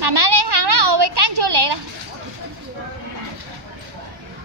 媽媽你行啦，我會跟住你啦。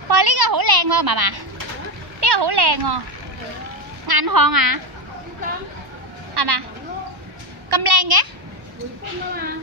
哇！呢個好靚喎，嫲嫲，呢個好靚喎，硬殼啊，係嘛？咁靚嘅，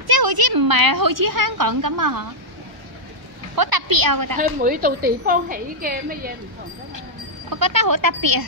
即係好似唔係好似香港咁啊！嗬，好特別啊！我覺得。佢每度地方起嘅乜嘢唔同㗎嘛。我覺得好特別啊！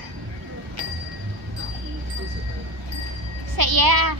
食嘢啊！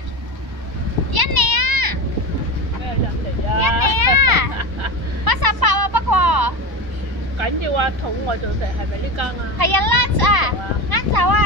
印尼啊！咩印尼啊？印尼啊！88喎，不過。緊要啊！肚餓就食，係咪呢間啊？係啊，lunch啊，晏晝啊。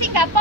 新加坡。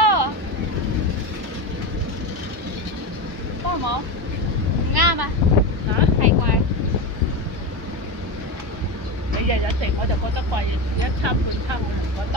多冇？唔啱啊！嚇？太貴。你日日食我就覺得貴，一餐半餐我唔覺得。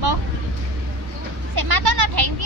冇。食麥當勞平啲。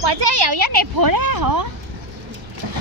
或者有印尼鋪咧，嗬？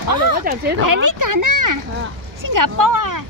我哋嗰陣時喺呢間啊，新加坡啊，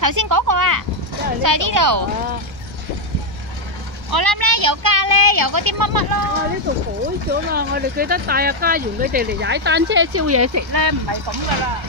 頭先嗰個啊，就喺呢度。我諗咧有加咧，有嗰啲乜乜咯。哇！呢度改咗啦，我哋記得帶阿家園佢哋嚟踩單車燒嘢食咧，唔係咁噶啦。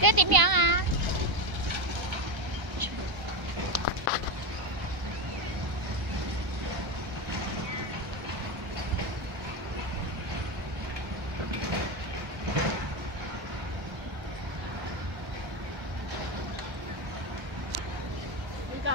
佢點樣啊？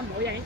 唔好影。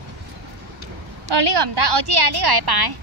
哦，呢個唔得，我知啊，呢個係擺。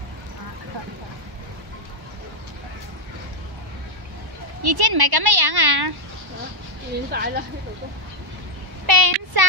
以前唔係咁嘅樣啊。變晒啦，呢度都。變晒。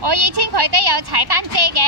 我以前佢都有踩單車嘅。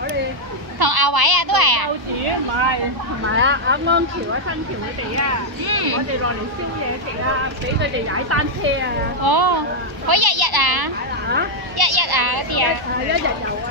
我哋。同阿偉啊，都係啊。幼稚唔係，同埋阿安橋啊、新橋佢哋啊，我哋落嚟燒嘢食啊，俾佢哋踩單車啊。哦，可日日啊？嚇？日啊嗰啲啊？一日遊啊，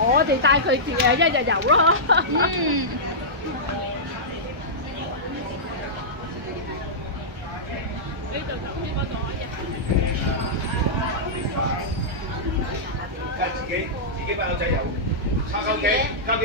我哋帶佢住啊，一日遊咯。嗯。呢度就嗰度可以。自己班友仔有。叉燒雞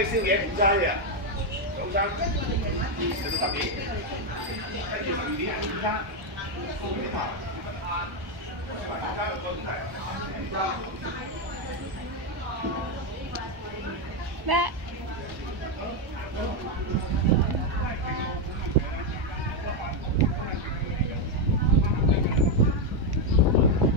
燒嘢唔齋嘅，早餐食到10點，跟住12點午餐，咩？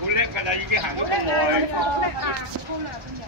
好叻㗎啦，已經行咗咁耐。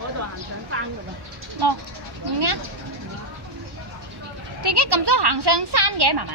嗰度行上山㗎啦。哦，唔啱。點解咁多行上山嘅，嫲嫲？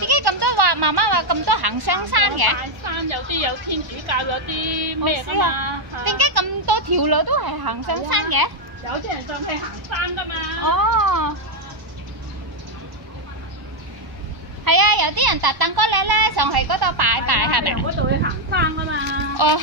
點解咁多話媽媽話咁多行上山嘅？大山有啲有天主教，有啲咩㗎嘛？點解咁多條路都係行上山嘅？有啲人上去行山㗎嘛。哦。係啊，有啲人特登嗰日咧上去嗰度拜拜，係咪？嗰度去行山㗎嘛。哦，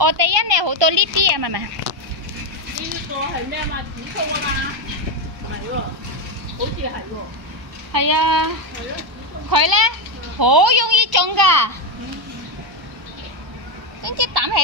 我哋印尼好多呢啲啊，係咪？呢個係咩啊嘛？紫蘇啊嘛？唔係喎，好似係喎。係啊。係咯。佢咧好容易種㗎。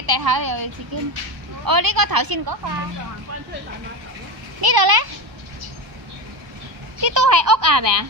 地下又自己。哦，呢個頭先嗰個。呢度咧，啲都係屋啊，係咪啊？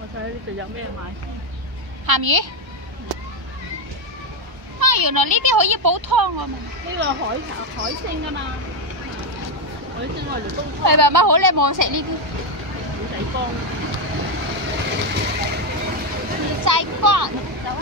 我睇呢度有咩買？鹹魚。啊，原來呢啲可以煲湯㗎嘛？呢個海星啊嘛，海星我哋煲湯。係媽媽好叻冇食呢啲。魚仔乾。魚仔乾。走啊！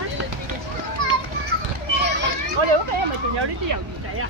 我哋屋企係咪仲有呢啲魷魚仔啊？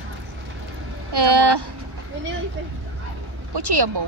好似又冇喎。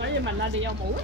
可以問下你有冇？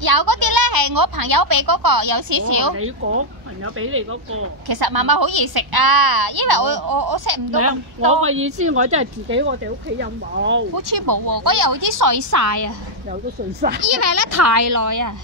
有嗰啲咧係我朋友俾嗰個，有少少。你嗰朋友俾你嗰個。其實媽媽好易食啊，因為我食唔到咁多。我嘅意思我真係自己我哋屋企有冇？好似冇喎，嗰日好似碎晒啊。有都碎晒。因為咧太耐啊。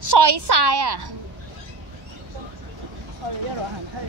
碎晒啊！我哋一路行出去，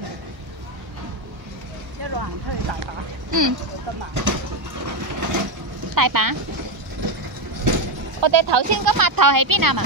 一路行出去大把。嗯。得嘛？大把。我哋頭先個碼頭喺邊啊嘛？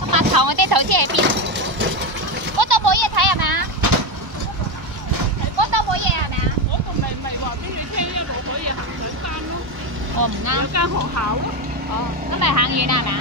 個碼頭我哋頭先喺邊？嗰度冇嘢睇係咪啊？嗰度冇嘢係咪啊？嗰度咪話俾你聽，一路可以行上山咯。我唔啱。有間學校咯。哦，咁咪行遠啦係咪啊？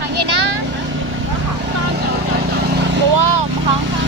行遠啦。行山就冇啊，唔行山啊。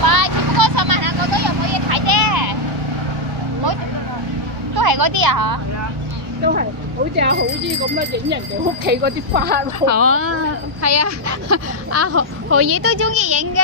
喂，只不過想問下嗰度有冇嘢睇啫？冇，都係嗰啲啊嚇。都係好似阿好姨咁啦，影人哋屋企嗰啲花咯。哦，係啊，阿何姨都中意影㗎，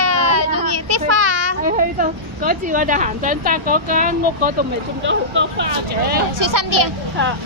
中意啲花啊。係去到嗰次我哋行上山嗰間屋嗰度，咪種咗好多花嘅。小心啲啊！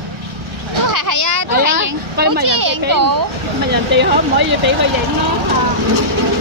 都係啊，都係影，好似影到。問人哋可唔可以俾佢影咯？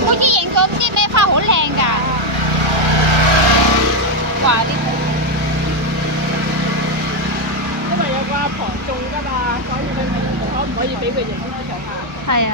好似影到啲咩花好靚㗎。哇！呢阿婆種㗎嘛，所以佢問人哋可唔可以俾佢影呢啲花？係啊，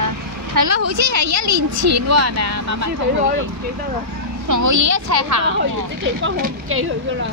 係咯，好似係1年前喎，係咪啊？媽媽。唔知幾耐又唔記得啦。同我姨一齊行。去完啲地方我唔記佢㗎啦。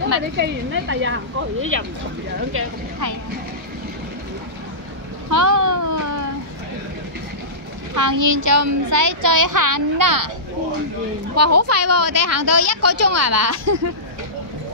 因為你記完咧，第日行過去又唔同樣嘅。係。好，行完就唔使再行啦。哇，好快喎！我哋行到1個鐘係嘛？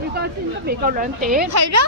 而家先都未夠2點。係咯。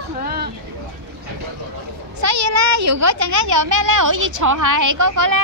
所以咧，如果陣間有咩咧，可以坐下喺嗰個咧。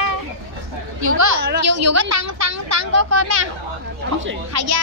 如果等嗰個咩啊？係啊。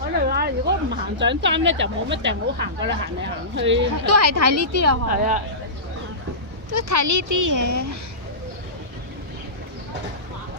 我哋話如果唔行上山咧，就冇乜定好行㗎啦，行嚟行去。都係睇呢啲啊！係啊。都睇呢啲嘢。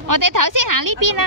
我哋頭先行呢邊啦。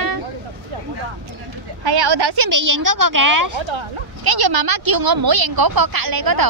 係啊，我頭先未影嗰個嘅，跟住媽媽叫我唔好影嗰個隔離嗰度。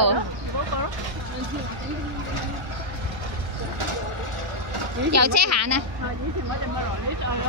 有車行啊！以前我哋咪來呢度咯，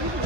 以前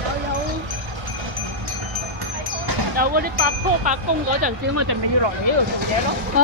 有嗰啲8坡8公嗰陣時，我哋咪要來呢度做嘢咯。哦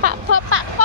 ，8坡8公，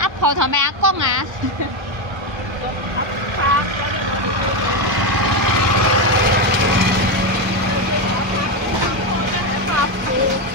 阿婆同埋阿公啊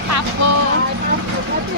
？8個。嗰啲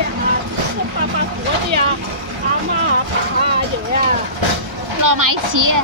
8股嗰啲啊，阿媽阿爸阿爺啊，糯米糍啊，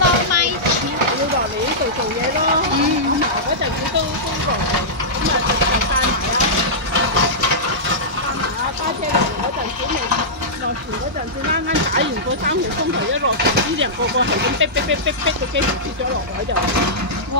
糯米糍要落嚟呢度做嘢咯。嗰陣時都過嚟，咁啊就帶埋阿家姐嚟嗰陣時咪落船嗰陣時，啱打完個3號風球一落船，啲人個係咁逼個機船跌咗落海就。哇！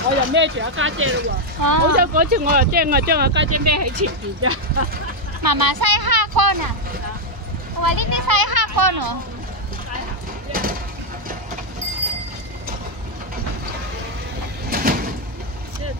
我又孭住阿家姐咯喎，好彩嗰次我又將阿家姐孭喺前邊啫。媽媽西蝦乾啊！我話呢啲西蝦乾喎。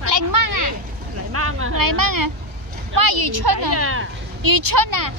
檸檬啊！泥鯭啊！泥鯭啊！哇！魚春啊！魚春啊！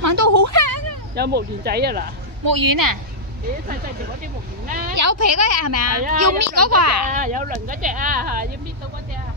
行到好香啊！有木魚仔啊嗱！木丸啊！你細條嗰啲木丸咧？有皮嗰隻係咪啊？要搣嗰個啊？有鱗嗰隻啊，要搣到嗰隻啊！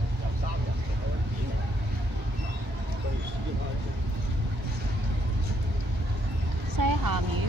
西鹹魚。